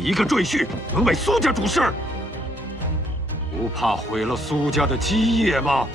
一个赘婿能为苏家主事，不怕毁了苏家的基业吗？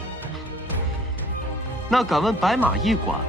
那敢问白马驿馆，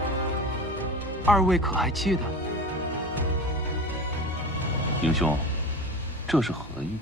二位可还记得？英兄，这是何意？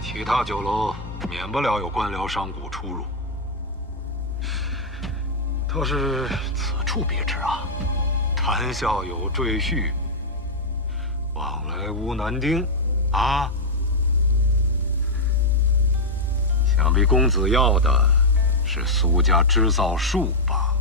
其他酒楼免不了有官僚商贾出入，倒是此处别致啊，谈笑有赘婿，往来无男丁，啊！想必公子要的是苏家织造术吧？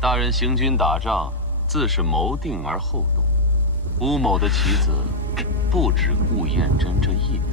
大人行军打仗，自是谋定而后动。乌某的棋子，不止顾燕珍这一枚。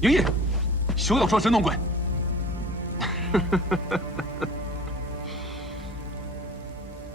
营业，休要装神弄鬼！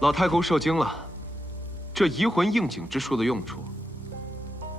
老太公受惊了，这移魂应景之术的用处，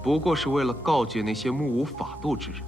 不过是为了告诫那些目无法度之人：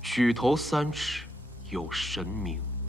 举头三尺有神明。